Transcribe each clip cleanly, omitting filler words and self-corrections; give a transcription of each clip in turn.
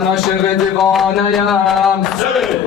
Ben aşırı divaneyim,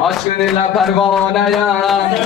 aşkın ile pervaneyim.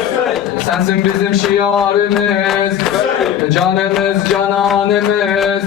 Sensin bizim şiarimiz, canımız cananımız.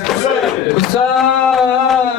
Hüseyin,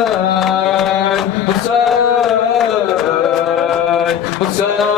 Hüseyin, Hüseyin.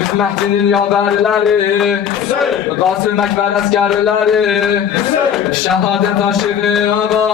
Biz Mehdi'nin yaverleri, Kasım Ekber askerleri. Şehadet aşığı aga,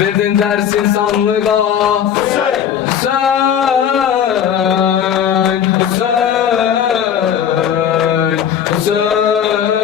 verdin ders insanlığa. Hüseyin, Hüseyin, Hüseyin.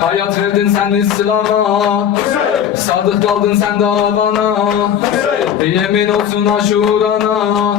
Hayat verdin sen İslam'a, sadık kaldın sen davana. Yemin olsun aşurana,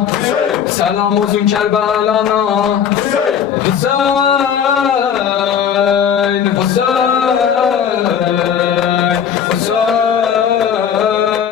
selam olsun Kerbelana. Hüseyin, Hüseyin.